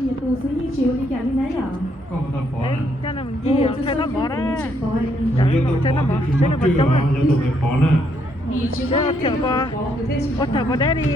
nhiệt độ dưới như chiều đi cả như nãy à? Không tao khó đấy nè. cho nên mình gì chơi nó bỏ đó Nếu tôi chơi nó có bỏ thì chơi chúng nó nó bỏ chưa trong vào, này nếu tôi phải khó nè. chơi nó thở bò ô thở bò đấy đi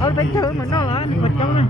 ở bên thở mà nó là bỏ trong này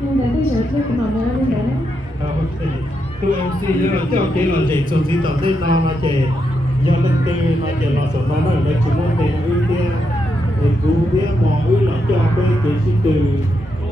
Nhưng đấy bây giờ tôi cũng nói lên đấy. Tôi MC là cho cái là chị xuống gì tao thấy tao mà chị do lên tư mà chị là số nó là chúng nó tiền ưu tiên để cứu biết mò ưu là cho cái sĩ từ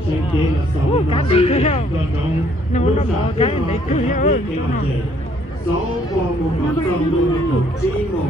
sinh kế là sáu năm còn trong lúc nào cái để cứ ơi sáu con một con trong đôi một chi một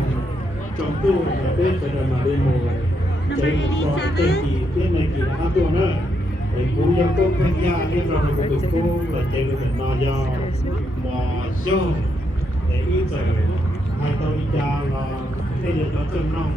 trong đôi là bên phải là mà bên một chạy một con tên gì tên này gì làตัวnữa để cứu cho công viên gia nên rồi của tụi cô là chạy được mình mà do mà do để ý giờ hai tàu đi cha là bây giờ nó chân nông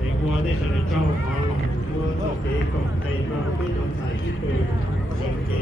để qua đây sẽ cho họ lòng mua cho cái cổng cây nó cái trong sài cái từ trong cái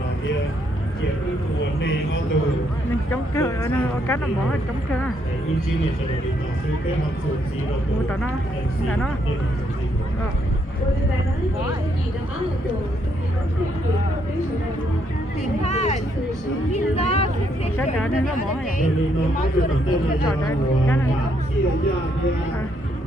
là kia chuyện cái nguồn này nó từ mình chống cơ nó cá nó bỏ chống cơ in chi này sẽ để nó sư cái học số gì rồi mua tao nó là nó cái chợ nên nó bỏ vậy chợ đây cái này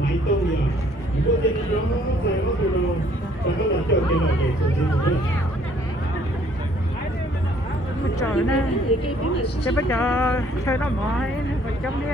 máy tôi giờ có tiền nó sẽ có từ đầu và các bạn chọn cái loại để sử dụng một trời nè sẽ bây giờ chơi nó bỏ vào trong đi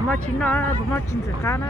mà chín nó mà chín giờ cá nó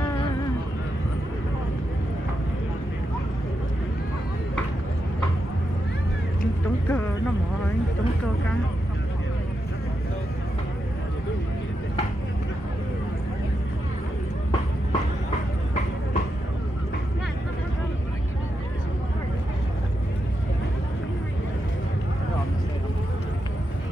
chống cơ nó bỏ chống cơ cá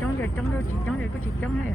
chống giờ chống đâu chỉ chống này có chỉ chống này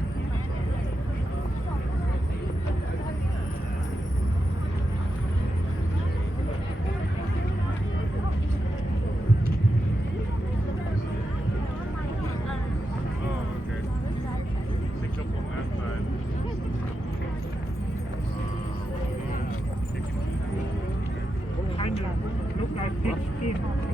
look like pig skin,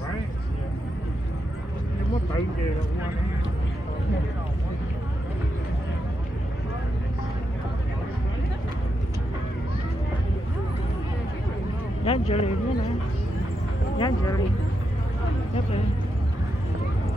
right? Nhưng mà tự về là giá jelly nữa nè giá jelly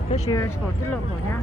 cái xe sport cái lộn vào nhá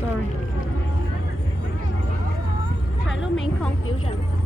sorry Try to make confusion.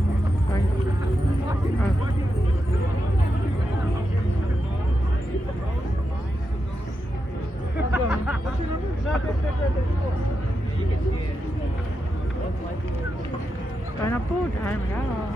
Rồi nó bút ai mà đó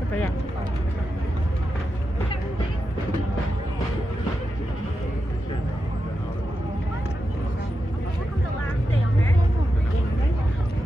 cái phải à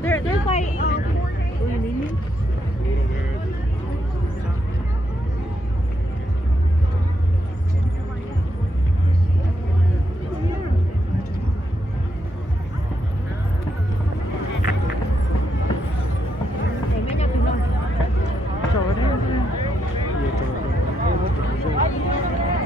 There's like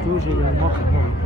chú sẽ mất không?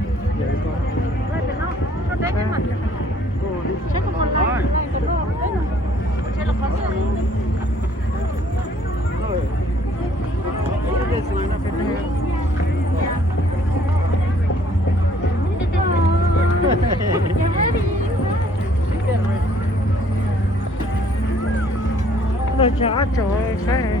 nó chả trời sẽ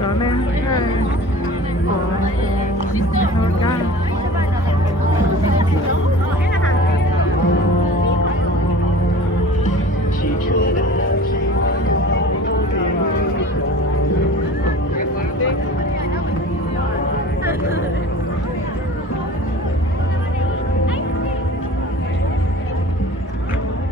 rồi men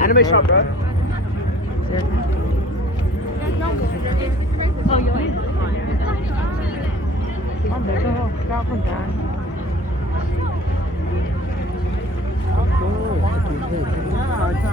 Anime shop, bro. Con để cho cao con cá.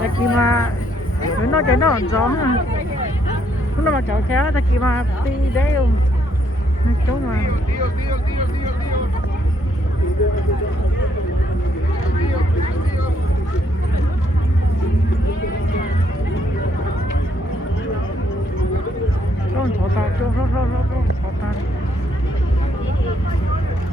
Tại khi mà nó chạy nó còn gió nữa. Nó mà chở theo tại khi mà đi đấy không. Nó chỗ mà. Con thỏ ta, con thỏ ta.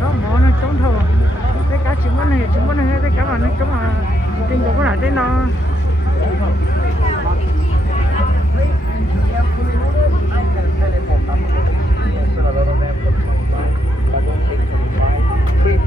Đó món nó trống thầu. Cái cá chim này cái cá mà nó trống mà trên cổ lại trên nó.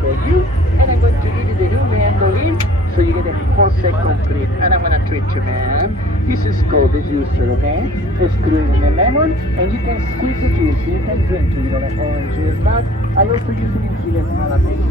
For you, and I'm going to give you the new mandolin so you get a perfect complete. And I'm going to treat you, man. This is called the juicer, okay? It's screwed in the lemon, and you can squeeze the juice. You can drink it, like orange juice. But I also use it in chili and jalapeno.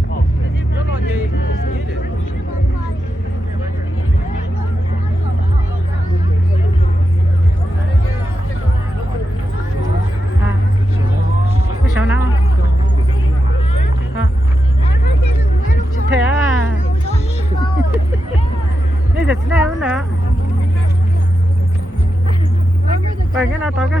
Vậy cái nào tới cái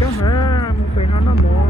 chỗ hả một cái nó mò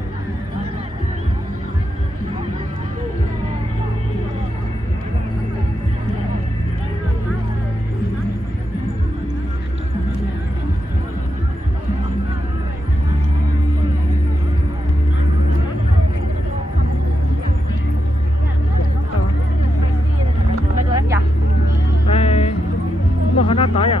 nó tới à?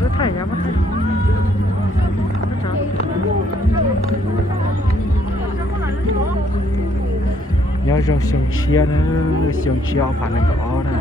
Tôi thấy à, mất thấy. Nhớ trong sông chia nữa, sông chia phản ảnh có nè.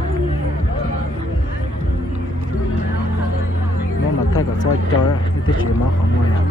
Nó mà thấy có sao chơi, cái chuyện mà không mua à.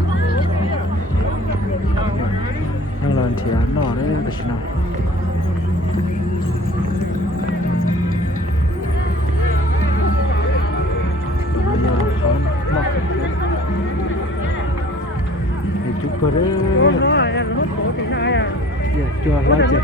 Nhưng lần thì nó đấy là chuyện nào? Cơ đấy, chưa lo chứ.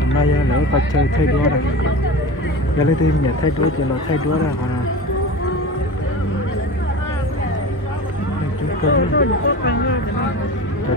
Hôm nay lỡ phải chơi thay đua này, giờ lấy thêm nhà thay đua thì là thay đua ra còn. Cơ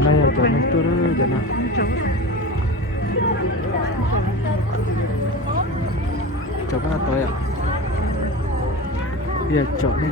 đấy, giờ này tôi đó giờ nào. Chọn cái nào tôi ạ? Bây giờ chọn đi.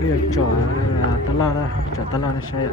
Bây giờ chọn là tala đó, chọn tala nó sẽ ạ.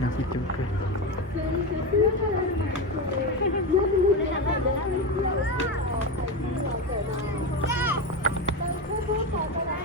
Nó sẽ chọn cái.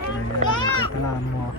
Đây là cái tala mua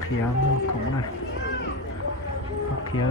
phía mua cũng này, phía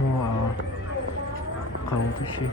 mua ở cầu cái gì.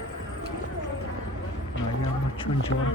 Mà một chuồn chuồn,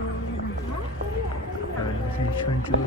rồi xin chuồn chuồn.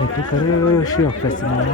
Itu keren sih festival,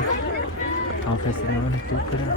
festival itu keren.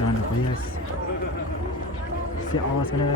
Nah, nak bias, siapa sana?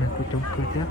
Nak kucing kerja.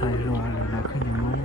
xài rồi là cái nhiều mối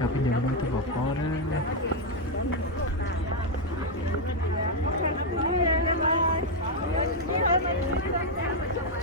là cái nhiều mối tôi bỏ có đó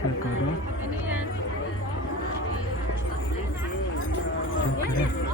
chơi cờ đó chơi cờ đó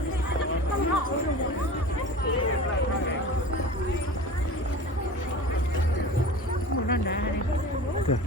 được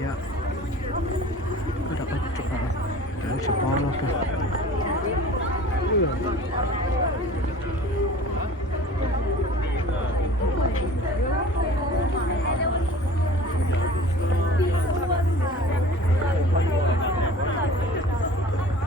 dạ cứ đặt cái chụp này để chụp bao luôn kìa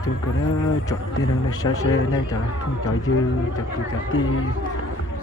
chúng cái đó chọn tiền này sẽ này chả không chọn dư chả cứ chả đi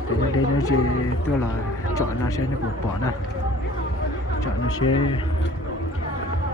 để đây nó chỉ tức là chọn nó sẽ nó bỏ nè chọn nó sẽ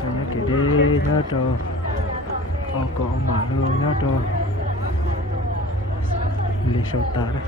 nó cái đi nó cho có mà luôn nó cho lý sâu ta đó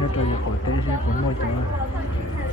nó cho nhiều cổ tế sẽ có môi cho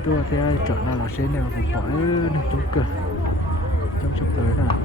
tôi thì chọn là sẽ nào cũng bỏ nó chung cơ trong sắp tới nào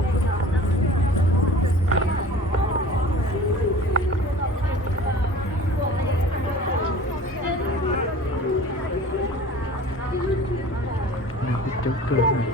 chung cơ này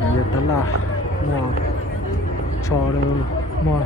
giờ ta là mua cho đâu mua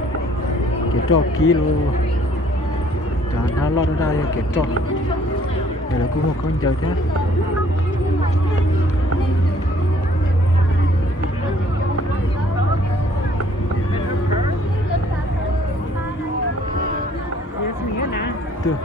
cái trò kilo cho nó lo ra cái trò này là cũng một con chơi thế được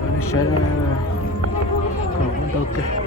cho nó sẽ còn con đâu kìa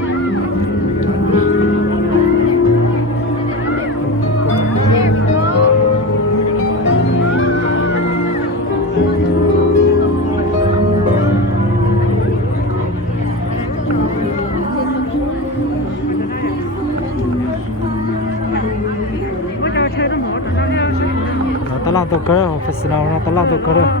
ta làm tôi cơ professional nó ta làm tôi cơ đó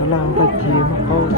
ta làm ta chỉ mà câu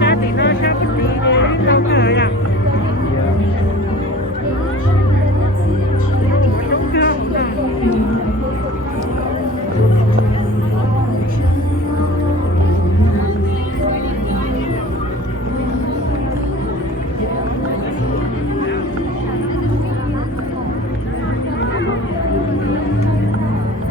sao thì nó sao cái gì đấy đâu cười à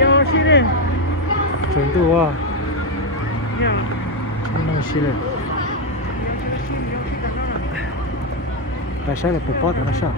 要去的，成都啊，呀，那是嘞，tại sao lại bỏ bỏ nó sao?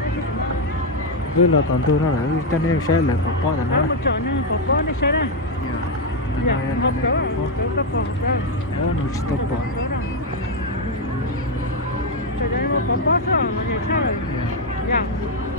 Với là toàn tôi nó là cho nên sẽ lại bỏ bỏ nó. nó một chỗ nhưng bỏ đi xe đây, dạ, không có, có bỏ đâu, Nó chỉ tập bỏ. chỗ đây mà bỏ sao mà vậy sao? Dạ.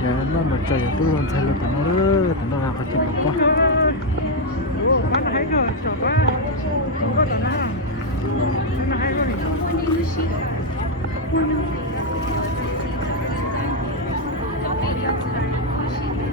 Dạ nó mà trời tôi luôn thay là tụi nó làm phải chịu bỏ bỏ. Ủa, bán là hay rồi, sợ quá, không có tận đó, nó hay rồi.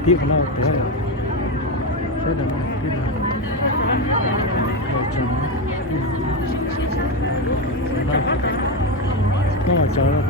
Tiếp nó thế rồi. Thế là nó tiếp là. Rồi chồng nó là trời nó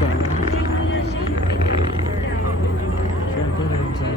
trời sẽ có lên sao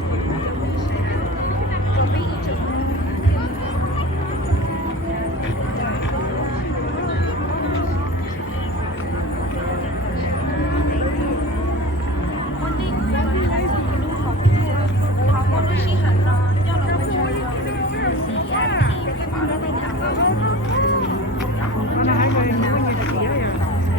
Nó hay rồi, nó như thế kia rồi.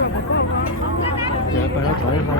Nó bỏ quá. dạ phải nó khỏi thôi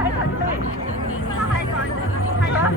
Hãy subscribe cho kênh Ghiền Mì Gõ để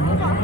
không bỏ lỡ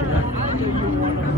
是的。เ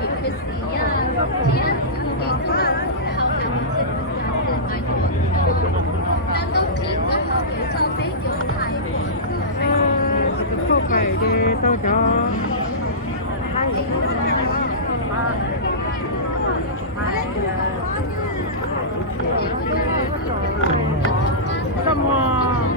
也可以呀，天土地都好嘅，我知係買咗，但都見到後嘅就比較太過。cái phố này đi tao cho Come on.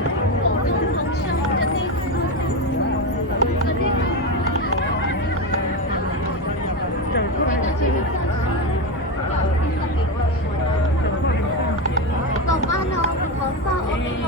Còn ba nó có sao ở bên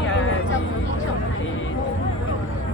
trong chồng thì chồng này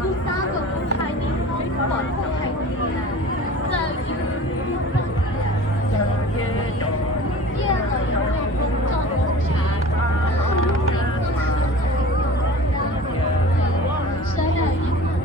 lúc ta vừa cũng hai đi không bỏ không thành gì là giờ yêu yeah là yêu không cho nó trả sẽ là những cái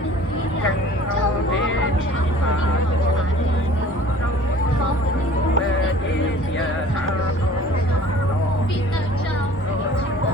là trong nó không trả mà đi không trả đi khó với đi không được bị tại sao chỉ bỏ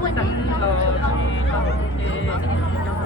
quên đi trả đi cái chọn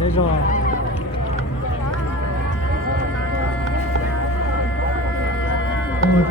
lấy rồi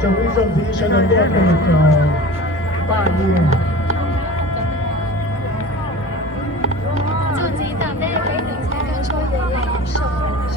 trong cái dòng thì sẽ là đeo được 8年。就鸡蛋呢，俾你請緊出嚟嚟熟出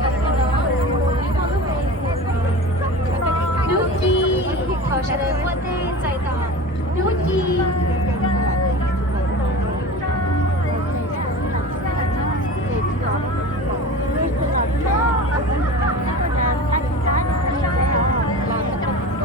ลูกกี้ขอแสดงว่าได้ใจต่อลูกกี้ Hãy subscribe cho kênh Ghiền Mì Gõ để không bỏ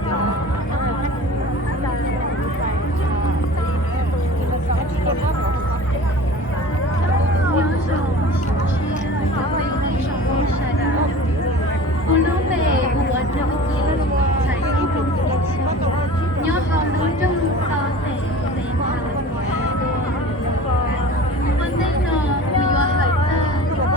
lỡ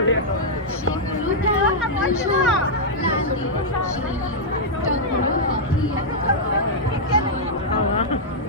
Shikuluka, Nisho, Landi, Shini, Jokulu, Hokia.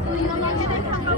Tôi lo lo cho anh chị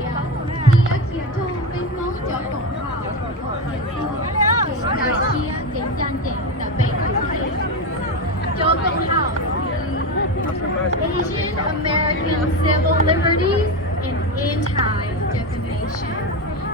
đã kia thu bên món cho cộng hòa đại kia đến gian tiền đã về cho cộng hòa Asian American civil liberties and anti-defamation.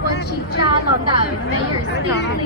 我去查了到梅尔斯里，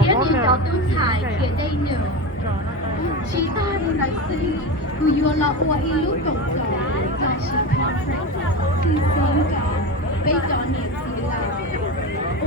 点点到都才给得牛。其他的那些，不要了我一路动作，但是 conference 是香港被当年纪了，我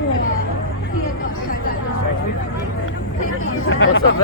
这个啥个这个啥个，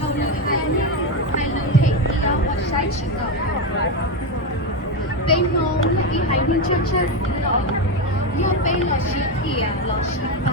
后来还能陪到我晒起了，被弄了一海宁车车了，要被老师贴老师班，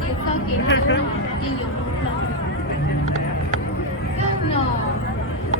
也早点了，也有了。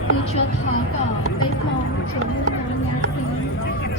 tôi cho thọ cỏ bếp mong chúng nó nhà sinh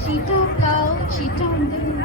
chỉ đâu câu chỉ trong đêm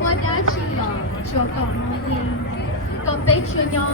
qua đã chỉ lọ cho cỏ nó hình còn bếp cho nhỏ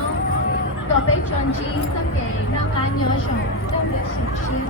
còn bếp cho chị sắp để nó cá nhỏ rồi đâu là sự chiên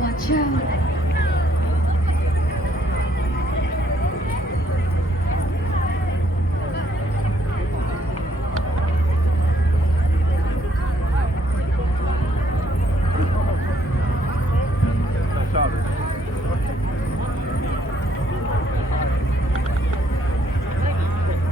và chơi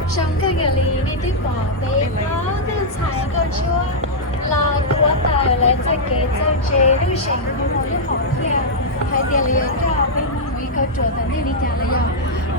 上个月里你的宝贝跑的才够车，老多大来再给走这旅行我有好天，还点了要被你一个做的那里点了要，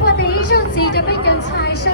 我的一手机就被人踩上。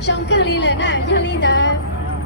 上个里了呢，要里的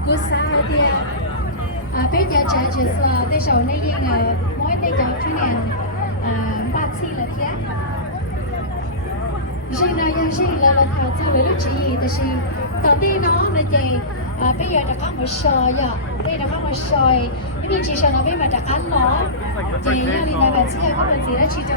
古啥的bây giờ trẻ chỉ là để sau này những mỗi bây giờ cho nên bác sĩ là thế rồi nào giờ gì là thảo cho với lúc chị thì gì đầu tiên nó là gì bây giờ đã có một sợi giờ bây giờ có một sợi nhưng chỉ sợ nó bây giờ đã ăn nó thì như là bác sĩ có một gì đó chị cho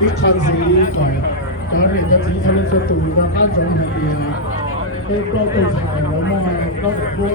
ít khăn gì rồi có thể cho chị thân cho tụi và các giống là gì cái có cái phải nó mà có được qua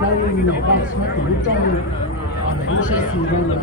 cái nhiều bác sĩ từ trong để sẽ xử lý nó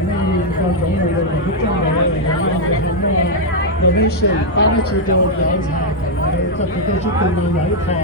nên con giống người là cái trong này là nóเราได้เชื่อป้าได้ชื่อโดนแล้วใช่แต่ว่าจะเป็นตัวชุดตัวใหญ่พอ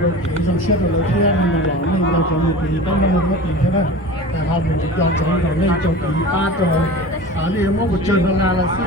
เราถึงจะเชื่อเราเที่ยงมันหล่อเล่นเราจะมีปีต้องมาลงมาอีกแค่นั้นแต่เราเหมือนจะยอมจะเราเล่นจนปีป้าโตนี่มั่วเจอทำงานละสิ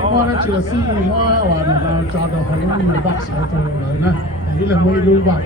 มั่วนั่นเชื่อสิมั่วว่าเราจอดเราคนนี้มันบักสาวตัวเลยนะแต่ที่เราไม่รู้บัก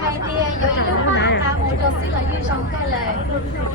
hai tia rồi lúc mà cả một đồ xí là như trong cái lời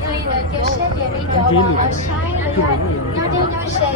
rồi là kiểu xe điện đi chỗ ở sai rồi nhau đi nhau xe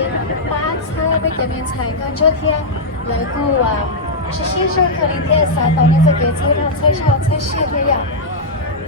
ba xe bây giờ mình xài con chỗ thiên lời cu是先生可能天啥到你这个车上车上车xe thiên呀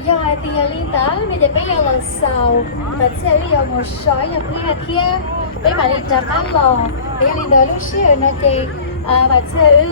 giờ tia linh đó mình để bây giờ là sao và xe đi ở một sỏi nhập kia thiên bây giờ linh chặt ăn lò bây giờ linh đó lúc xe nó thì và xe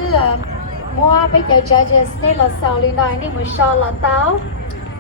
mua bây giờ judges nên là sau lên đây nên mới so là táo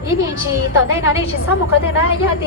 ý mình chỉ tại đây nó đi chỉ sau một cái tên đấy giờ thì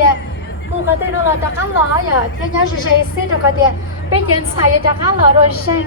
một cái tên đó là đặc ăn lò giờ thì nhớ sẽ sẽ được cái tiền bây giờ xài đặc ăn lò rồi xem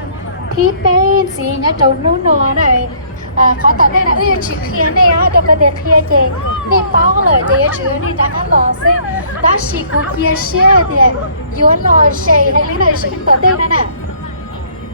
thì bên gì nhớ trâu nô này khó tại đây là chỉ kia này á được cái tiền kia chị đi bao lời chị chữ đi đặc ăn lò xem đã chỉ có kia xe thì yếu lò xe hay lấy này sẽ tại đây nữa nè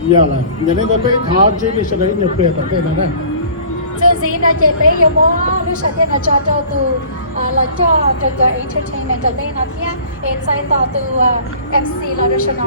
giờ là giờ này tôi biết họ chỉ đi sẽ lấy nhiều tiền tại đây này chương gì là chị bé yêu mua lúc sau tiên là cho từ là cho entertainment ở đây là thế em saiต่อtừ MC là được sao nó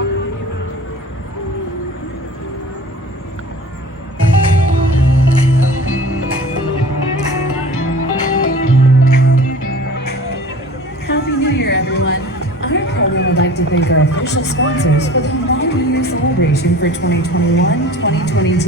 Happy New Year, everyone. Our program would like to thank our official sponsors for the long New Year celebration for 2021-2022.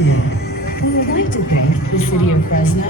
We would like to thank the City of Fresno,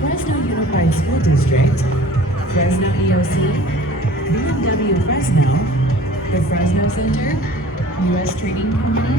Fresno Unified School District, Fresno EOC, BMW Fresno, the Fresno Center, U.S. Trading Company,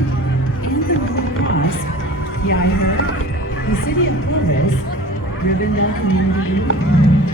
and the Red Cross, YIHER, the City of Clovis, Rivendell Community,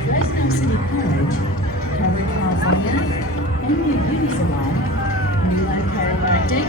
Fresno City College, Covered California, Only Beauty Salon, New Life Chiropractic,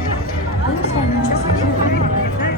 All financial security.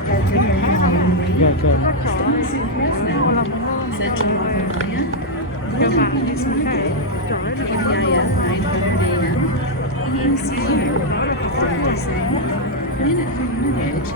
Partner Airline Dạ trời. Stanley Fresno, Central Alabama, Golden Phoenix Market, KPIF 900 AM, EMC Delta Sign, Planet Mortgage,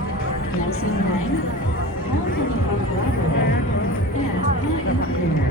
Nelson Bank, California Bravo, and Hyatt Air.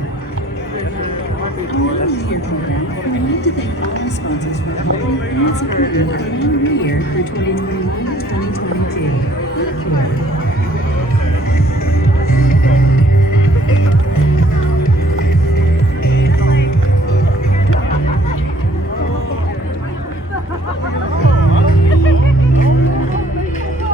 On the New Year program, we would like to thank all our sponsors for helping and supporting our New Year for 2021-2022.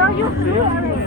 Thank you.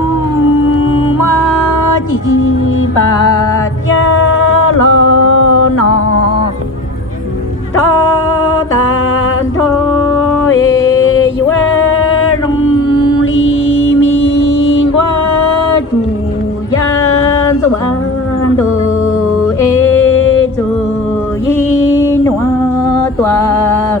tòa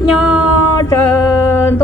nhỏ trơn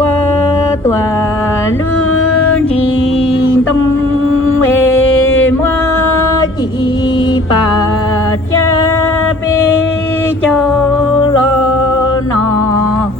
tòa lư trình tâm về mua chỉ bà cha bê châu lo nọ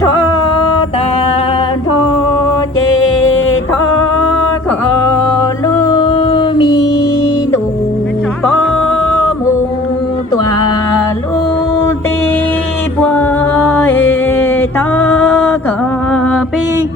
cho ta cho chê thọ khờ lư mi đủ bó mù tòa lư tê bùa ê thọ khờ bê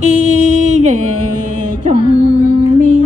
y rề trong mi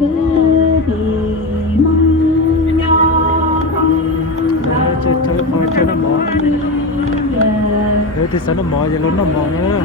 cứ thì mong nhau không chơi nó mỏ thì sao nó mỏ vậy nó mỏ nữa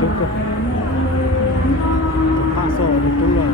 tốt cơ pha sò thì tốt rồi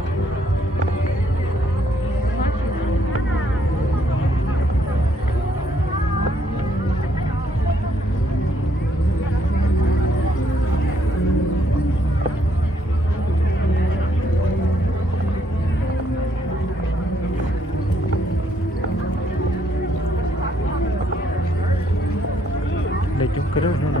để chúng cái đó nó là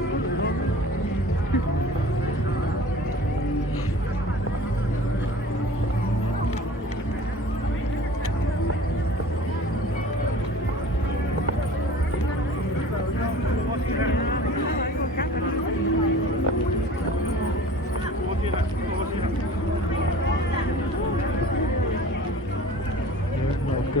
cứ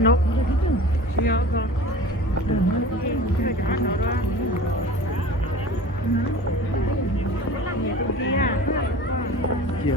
Nope. Yeah, kia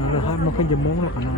nó là hết nó không dám món rồi cả nó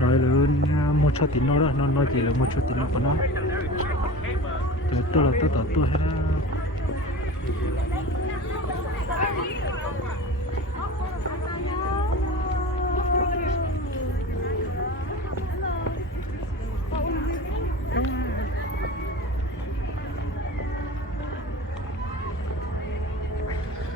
nói lớn một chút tiếng nó đó nó nói chỉ là một chút tiếng nó của nó tôi là tôi hết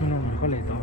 nó có lẽ đó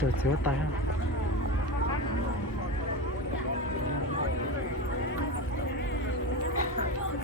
trời thiếu tay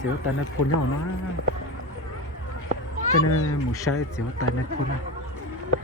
thiếu tay nó phun nhau nó cho nên một sai thiếu tay nó phun này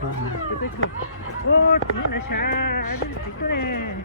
lo mà ô chỉ là xa chỉ có nè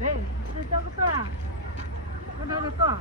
đây tôi cho cái to có đâu cái to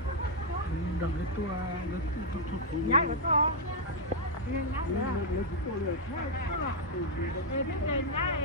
đằng cái tua nhái cái to nhái nữa cái này nhái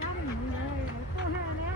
nhái mình này có hai nè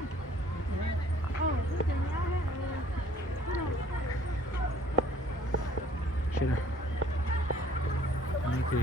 cái nhái Chị này cái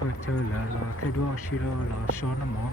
coi chơi là cái đua xí đó là số nó mỏ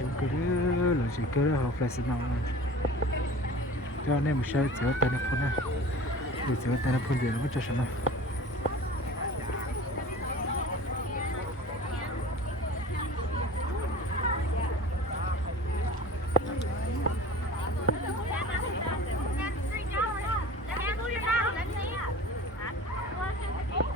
chúng cái đó là chỉ cái đó học lại sinh nào cho nên một số chữa tay nó phun này để chữa tay nó phun gì nó mới cho sao nó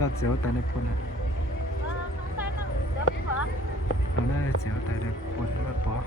là chéo tay này phun này nó là chéo tay này phun nó bỏ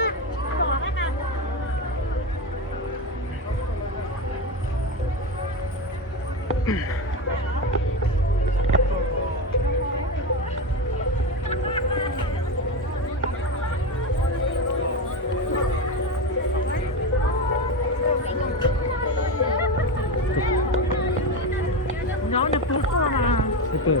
Super.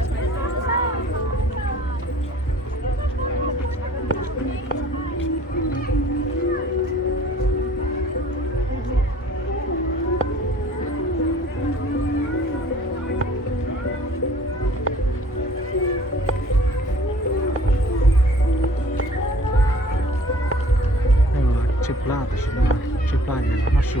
Chipla, to się na chiplanie na maszu.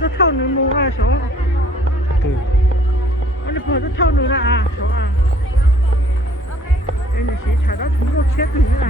这套能摸啊手，对，我那婆子套能了啊手啊，哎，那谁踩到土豆切土了，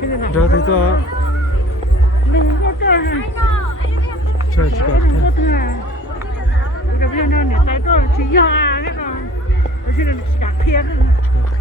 现在哪？然后这个能过这儿，这几个能过这儿，我这边那你在这儿去压那个，我现在下偏了。OK，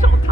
手套。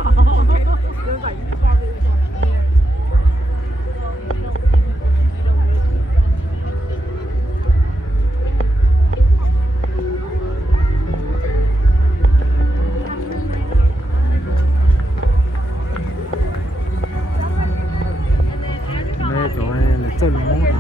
那叫来这里蒙的嘛，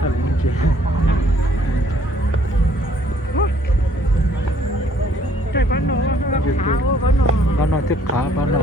这里蒙姐，这班农啊，那个茶哦，班农。班农tiếp khá班农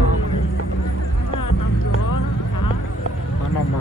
mà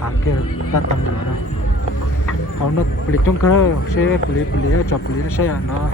khá kia ta tầm nữa đó, họ nó beli trong cơ, xe beli cho beli nó xe nó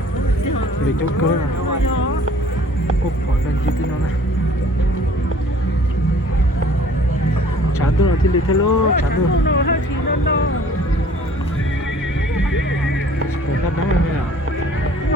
beli trong cơ, ốp họ đang chỉ tin nó này, chả tôi là thì lấy thế lô, chả tôi, còn ta nói là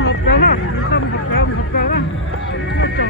học đó là không học đó, học đó là nó trồng